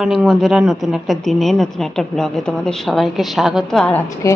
Morning বন্ধুরা, নতুন একটা দিনে নতুন একটা ব্লগে তোমাদের সবাইকে স্বাগত। আর আজকে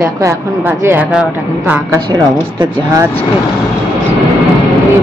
দেখো এখন বাজে 11টা, কিন্তু আকাশের অবস্থা যা আজকে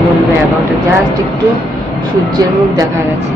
বলবে 11টা, জাস্ট একটু সূর্যের মুখ দেখা গেছে।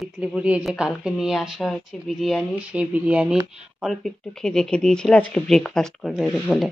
তিতলিপুরি এই যে কালকে নিয়ে আসা হয়েছে বিরিয়ানি, সেই বিরিয়ানি অল্প একটু খেয়ে রেখে দিয়েছিল, আজকে ব্রেকফাস্ট করবে বলে,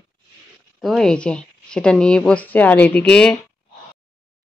তো এই যে সেটা নিয়ে বসছে। আর এদিকে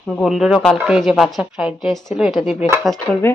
গোল্ডেরও কালকে যে বাচ্চা ফ্রাইড রাইস ছিল, এটা দিয়ে ব্রেকফাস্ট করবে।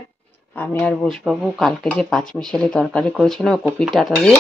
আমি আর বুসবাবু কালকে যে পাঁচমিশালি তরকারি করেছিলাম কপির ডাঁটা দিয়ে,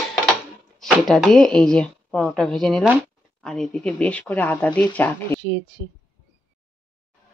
সেটা দিয়ে এই যে পরোটা ভেজে নিলাম। আর এদিকে বেশ করে আদা দিয়ে চা খেয়েছি।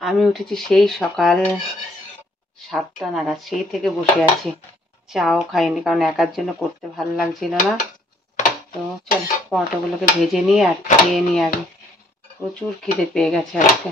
আমি উঠেছি সেই সকাল 7টা নাগাদ, সেই থেকে বসে আছি, চাও খাইনি, কারণ একার জন্য করতে ভালো লাগছিল না। তো চল পরোটাগুলোকে ভেজে নিয়ে আর খেয়ে নিই আগে, প্রচুর খিদে পেয়ে গেছে আজকে।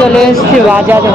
চলে এসছি বাজারে।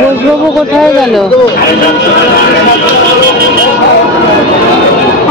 বুসবাবু কোথায় গেল?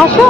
আসো।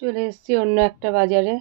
চলে এসছি অন্য একটা বাজারে।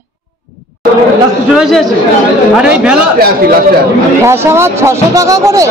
ভাষা মাছ 600 টাকা করে,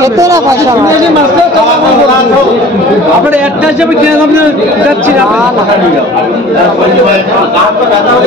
খেতে না ভাষা মাছ।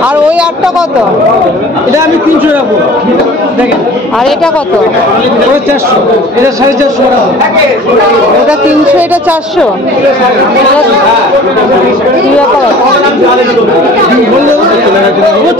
আর ওই আটটা কত? এটা আমি 300 রাখবো, দেখেন। আর এটা কত? 400, এটা 450 টাকা। এটা 300, এটা 400। কি ব্যাপার?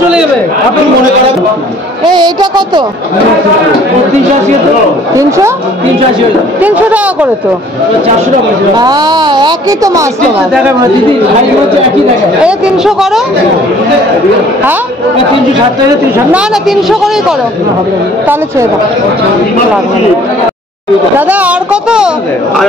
চলে যাবে, আপনি মনে করেন। এইটা কত? 380 টাকা করে তো। 400 টাকা। হ্যাঁ, একই তো মাছ তোমার। দিদি একই দেখা। এটা 300 করো। হ্যাঁ 360 টাকা। না 300 করেই করো, তাহলে ছেড়ে দাও। দাদা আর কত?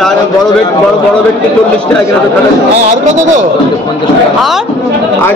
আর বড় বেড, বড় বেড 40 টাকা। আর কত গো? আর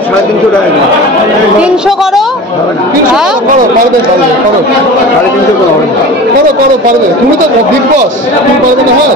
350 টাকা। 300 করো। হ্যাঁ করো, পারবে করো। 350 করো পারবে। তুমি তো বিগ বস, তুমি পারবে না? হ্যাঁ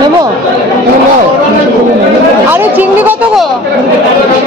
নেবো। আরে চিংড়ি কত গো?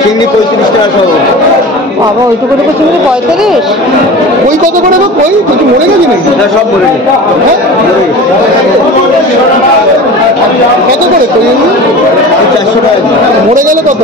চিংড়ি 35 টাকা সব। বাবা, ওইটুকু চিংড়ি 35? ওই কত করে গো? কই তুই মরে গেছি নাকি? না সব মরে গেছে। হ্যাঁ কত করে কই? 400 টাকা। মরে গেলে কত?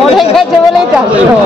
মরে গেছে বলে 400।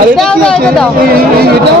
আর এটা কি আছে? এটা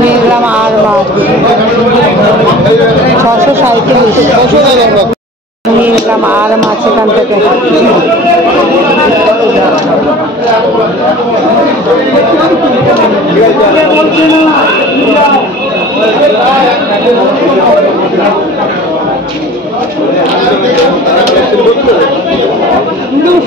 নিয়ে গেলাম আর মাছ 637। নিয়ে গেলাম আর মাছ এখান থেকে।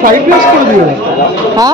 ফ্রাইড রাইস করে দিও। হ্যাঁ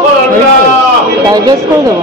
ফ্রাইড রাইস করে দেবো।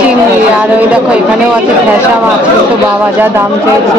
চিংড়ি, আর ওই দেখো এখানেও আছে ফ্যাসা মাছ, কিন্তু বাবা যা দাম চেয়েছে।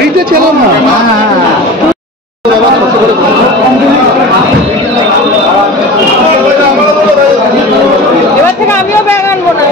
এইটা ছেলে না। এবার থেকে আমিও ব্যাগ আনবো না।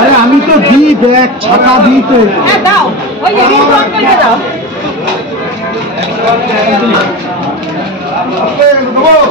আরে আমি তো দিই, দেখ ছাতা দিই তো। দাও, ওই যে রিঙ্কু আঙ্কেলকে দাও।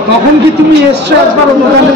তখন কি তুমি এসছো একবার দোকানে?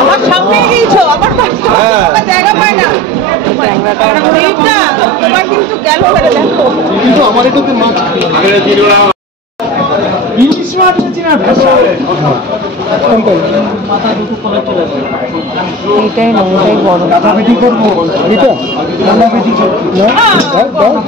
আমার সামনে দিয়েছো, আমার জায়গা পায় না। তোমার কিন্তু গেল করে দেখো। কিন্তু আমার এটাতে মাছ ইলিশ মাছ হয়েছি না এইটাই না, ওটাই বড়। দাদা বেটি করবো এটা দাদা বেটি করবো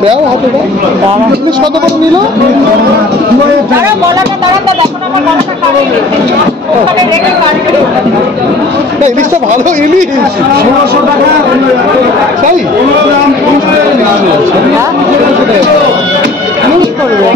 দাও হাতে দাও। ইলিশ কত করে নিল? তারা বলাটা দাঁড়াতে দেখো না, আমার গলাটা কাটেনি। ওখানে রেখে কাটবে। না, ইলিশটা ভালো ইলিশ। 1600 টাকা। তাই ইউজ করবো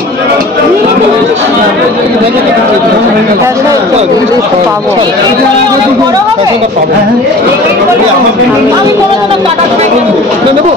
পাবো। বড় হবে? আমি কোনোদিনও কাটাতে পারি না। নেবো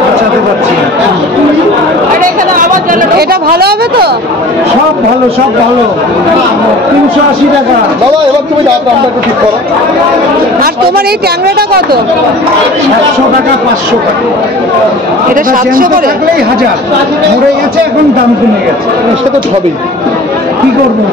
পৌঁছাতে পারছি না। এটা ভালো হবে তো? সব ভালো, সব ভালো। 380 টাকা। বাবা এবার তুমি দামটা একটু ঠিক করো। আর তোমার এই ট্যাংরাটা কত? 700 টাকা, 500 টাকা। এটা 700 করে? থাকলেই 1000। মরে গেছে, এখন দাম কমে গেছে। সে তো হবেই। কি করবো?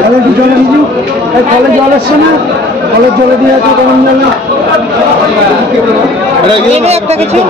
তাহলে একটু জলে দিদি, কলে জল এসছে না? কলের জলে দিয়ে আছে গরম জলে। নেবে একটা কিছু?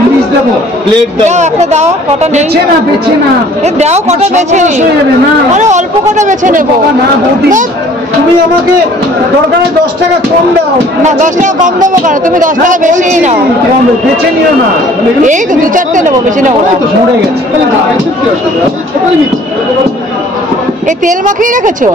ইলিশ দেবো? প্লেট দাও। দাও একটা দাও, কটা নেই? বেছে না, বেছে না। এ দাও, কটা বেছে নি। হয়ে যাবে না। আরে অল্প কটা বেছে নেবো। না বৌদি, তুমি আমাকে দরকারে 10 টাকা কম দাও। না 10 টাকা কম দেবো কেন? তুমি 10 টাকা বেশি নাও। বেছে নিও না। এই তো 2-4টে নেবো, বেশি নেবো না। মরে গেছে। এই তেল মাখিয়ে রেখেছো?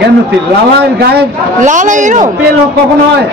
কেন তেল? লালার গায়ে লাল এরকম তেল কখন হয়?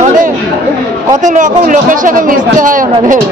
আমাদের কত রকম লোকের সাথে মিশতে হয় ওনাদের।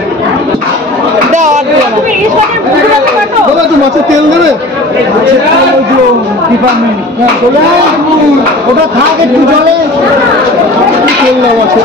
দাও আর দিও না। দাদা একটু মাছের তেল দেবে? ওটা থাক একটু জলে। তেল নাও আছে।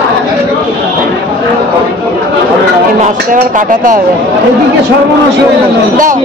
এই মাছটা এবার কাটাতে হবে। এদিকে সর্বনাশ হয়ে গেল। দাও।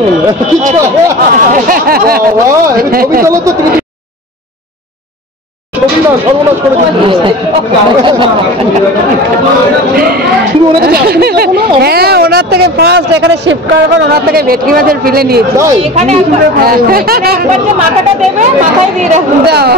বাবা, এর ছবি তোলো তো তুমি। ছবি না, সর্বনাশ করে দিচ্ছি। তুমি ওনার কাছে আসেনি এখনো? হ্যাঁ, ওনার থেকে ফার্স্ট এখানে শিফট করার পর ওনার থেকে ভেটকি মাছের ফিলে নিয়েছি। তাই? এখানে একবার যে মাথাটা দেবে, মাথায় দিয়ে রাখুন। দাও,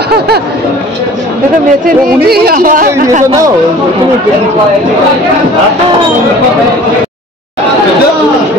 এটা বেছে উনি নিয়েছি। বলছিলেন যে এটা নাও, তুমি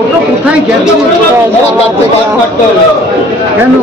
ওটা কোথায় গেছে? কাটতে হবে। কেন?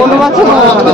কোনো মাছও খাওয়া হবে না।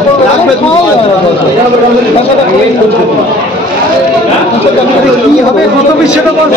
কি হবে? কত পিস সেটা বল।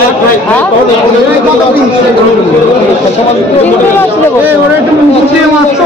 তিনটে মাছ নেবো। ওরা একটু মুখ দিয়ে মাছ তো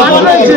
মাছ রয়েছে।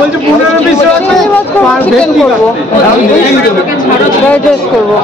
বলছে 15 পিস আছে। চিকেন করবো, ফ্রাইড রাইস করবো।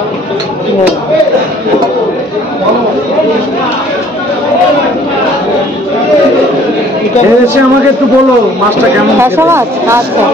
এসে আমাকে একটু বলো মাছটা কেমন খেতে। কাঁচা মাছ? আচ্ছা,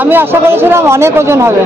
আমি আশা করেছিলাম অনেক ওজন হবে।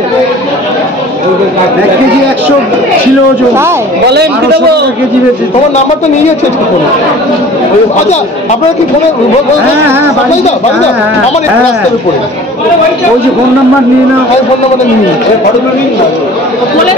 1 কেজি 100 ছিল ওজন। তাই? বলেন কি দেবো? 1200 কেজি বেচেছি। তোমার নাম্বারটা নিয়ে গেছে একটু ফোনে। আচ্ছা, আপনারা কি ফোনে হ্যাঁ, বাড়ি দাও, বাড়ি দাও। আমার একটু রাস্তার উপরে। ওই যে ফোন নাম্বার নিয়ে নাও। আমি ফোন নাম্বারটা নিয়ে নিচ্ছি। ফটোটা নিন না।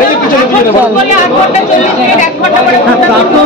এই যে পিছনে দিয়ে নেবো। তা তো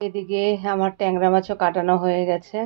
এদিকে আমার ট্যাংরা মাছও কাটানো হয়ে গেছে।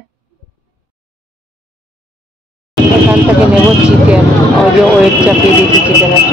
এখান থেকে নেব চিকেন, ওই যে ওয়েট চাপিয়ে দিয়েছি চিকেনের।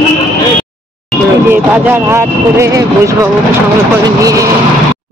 বাজার হাট করে বসবাবুকে সঙ্গে করে নিয়ে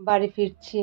বাড়ি ফিরছি।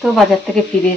তো বাজার থেকে ফিরে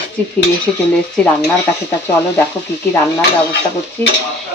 এসে চলে এসেছি রান্নার কাছে। তা চলো দেখো কি কি রান্নার ব্যবস্থা করছি।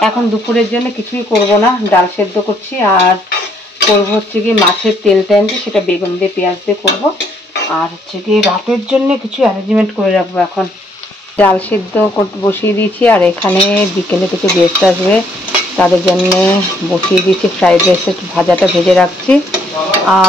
এখন দুপুরের জন্য কিছুই করব না, ডাল সেদ্ধ করছি আর করবো হচ্ছে কি মাছের তেল টানতে, সেটা বেগুন দিয়ে পেঁয়াজ দিয়ে করবো। আর হচ্ছে কি রাতের জন্য কিছু অ্যারেঞ্জমেন্ট করে রাখবো। এখন ডাল সেদ্ধ বসিয়ে দিয়েছি আর এখানে বিকেলে কিছু গেস্ট আসবে, তাদের জন্য বসিয়ে দিয়েছি ফ্রাইড রাইসের ভাজাটা ভেজে রাখছি।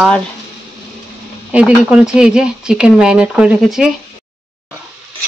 আর এইদিকে করেছি এই যে চিকেন ম্যারিনেট করে রেখেছি।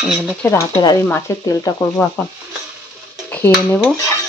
এগুলো হচ্ছে রাতের। আর এই মাছের তেলটা করবো এখন, খেয়ে নেব,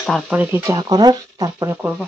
তারপরে কি যা করার তারপরে করব।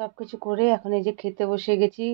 সব কিছু করে এখন এই যে খেতে বসে গেছি।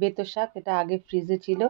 বেতো শাক, এটা আগে ফ্রিজে ছিল,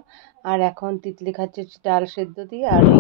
আর এখন তিতলি খাচ্ছে হচ্ছে ডাল সেদ্ধ দিয়ে আর ওই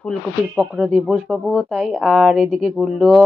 ফুলকপির পকোড়া দিয়ে। বসবাবুও তাই, আর এদিকে গুল্লুও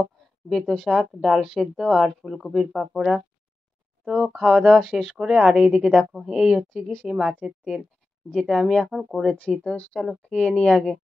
বেতো শাক, ডাল সেদ্ধ আর ফুলকপির পাকোড়া। তো খাওয়া দাওয়া শেষ করে আর এইদিকে দেখো এই হচ্ছে কি সেই মাছের তেল, যেটা আমি এখন করেছি। তো চলো খেয়ে নিই আগে।